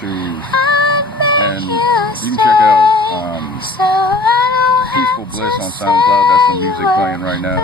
to, and you can check out Peaceful Bliss on SoundCloud. That's the music playing right now.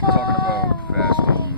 Talking about fasting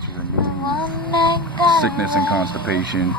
to remove sickness and constipation.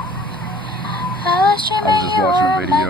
I was just watching a video,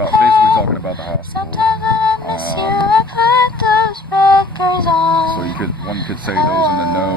basically talking about the hospital. So one could say those in the know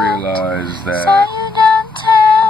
realize that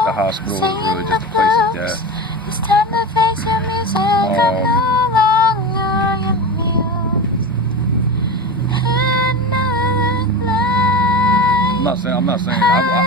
the hospital is really just a place of death.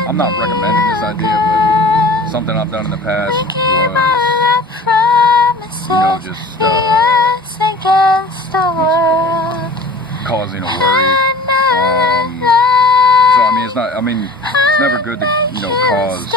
I'm not recommending this idea, but something I've done in the past was, just causing a worry. So it's never good to, cause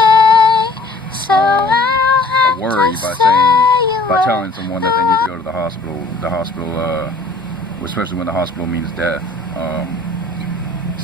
a worry by telling someone that they need to go to the hospital. Especially when the hospital means death.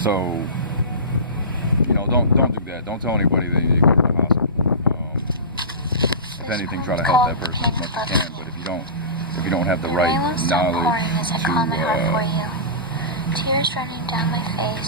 So, don't do that. Don't tell anybody they need to go to the hospital. If anything, try to help that person as much as you can. But if you don't have the right knowledge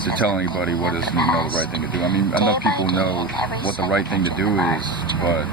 to tell anybody what is the right thing to do. Enough people know what the right thing to do is, but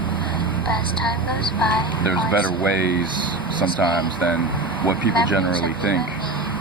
there's better ways sometimes than what people generally think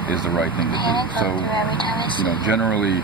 is the right thing to do. So, generally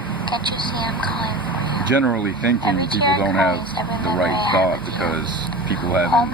thinking, people don't have the right thought because people haven't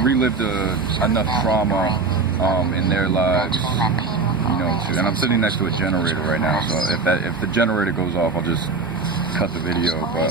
relived enough trauma in their lives, and I'm sitting next to a generator right now, so if the generator goes off, I'll just cut the video. But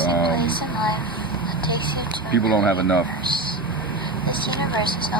people don't have enough.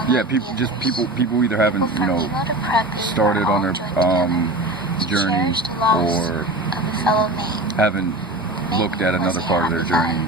Yeah, people either haven't started on their journey or haven't looked at another part of their journey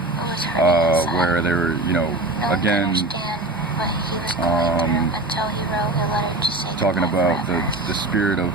where they're talking about the spirit of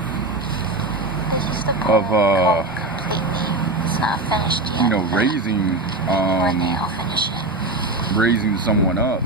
raising someone up.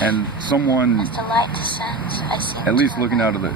And someone, at least looking out of a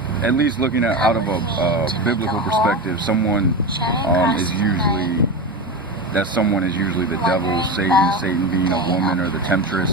biblical perspective, someone is usually the devil, Satan being a woman or the temptress.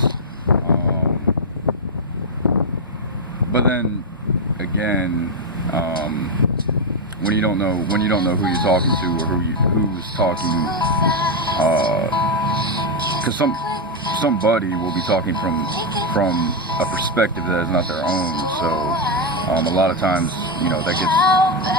But then again, when you don't know who you're talking to or who's talking, because somebody will be talking from a perspective that is not their own. So a lot of times,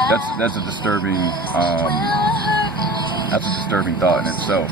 that's a disturbing thought in itself.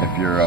If you're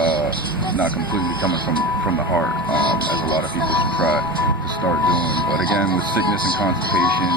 not completely coming from the heart, as a lot of people should try to start doing. But again, with sickness and constipation,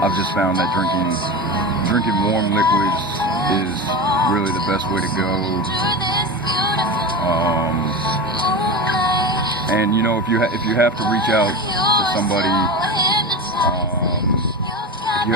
I've just found that drinking warm liquids is really the best way to go. And if you have to reach out to somebody, who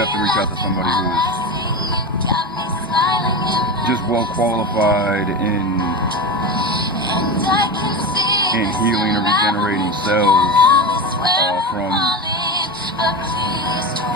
is just well qualified in healing or regenerating cells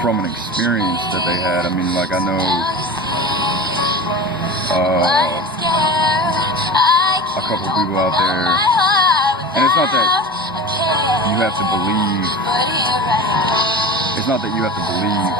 from an experience that they had. I know a couple of people out there, and it's not that you have to believe. It's not that you have to believe,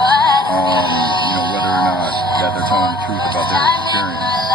whether or not that they're telling the truth about their experience.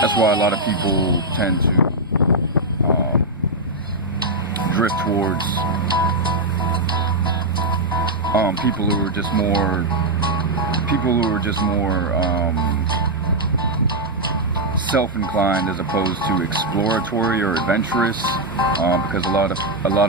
That's why a lot of people tend to drift towards people who are just more self-inclined as opposed to exploratory or adventurous, because a lot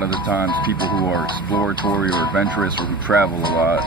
of the times people who are exploratory or adventurous or who travel a lot,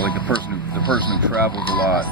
like the person who travels a lot,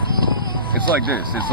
it's like this. It's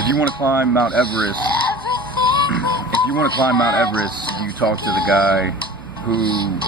if you want to climb Mount Everest, you talk to the guy who.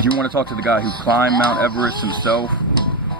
Do you want to talk to the guy who climbed Mount Everest himself,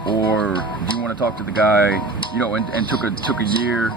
or do you want to talk to the guy, and took a year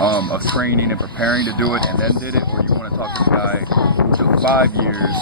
of training and preparing to do it and then did it, or you want to talk to the guy who took 5 years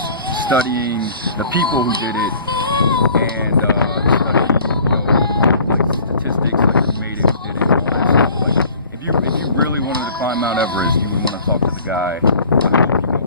studying the people who did it and studying, like statistics, like who made it, who did it, and all that stuff. Like, if you really wanted to climb Mount Everest, you would want to talk to the guy.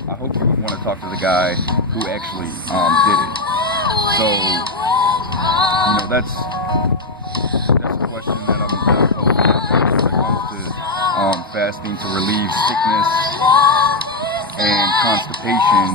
I hope you would want to talk to the guy who actually did it. So, that's a question that I'm posing when it comes to fasting to relieve sickness and constipation.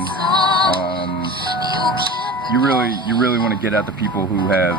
You really want to get at the people who have,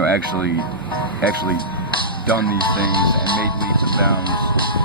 actually done these things and made leaps and bounds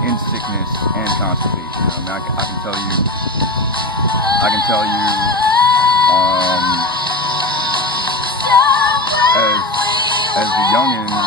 in sickness and constipation. I mean, I can tell you. As a youngin, I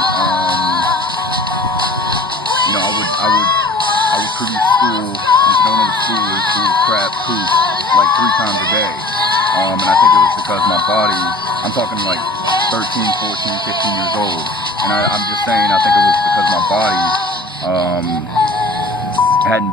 would produce stool. And if you don't know what stool is crap, poop, like 3 times a day. And I think it was because my body, I'm talking like 13, 14, 15 years old. And I'm just saying, I think it was because my body hadn't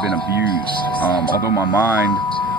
been abused.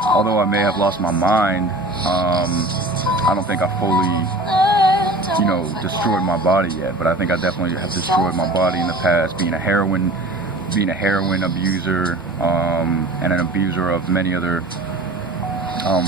Although I may have lost my mind, I don't think I fully destroyed my body yet, but I think I definitely have destroyed my body in the past, being a heroin abuser, and an abuser of many other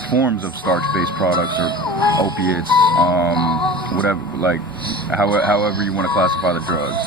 forms of starch-based products or opiates, whatever, like however you want to classify the drugs.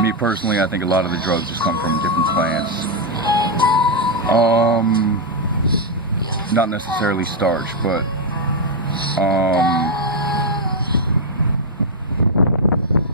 Me personally, I think a lot of the drugs just come from different plants. Not necessarily starch, but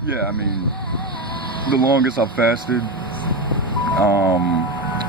yeah, I mean, the longest I've fasted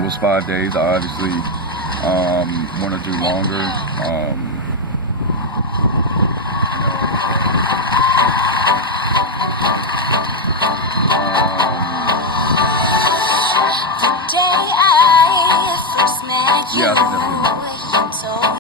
was 5 days. I obviously want to do longer.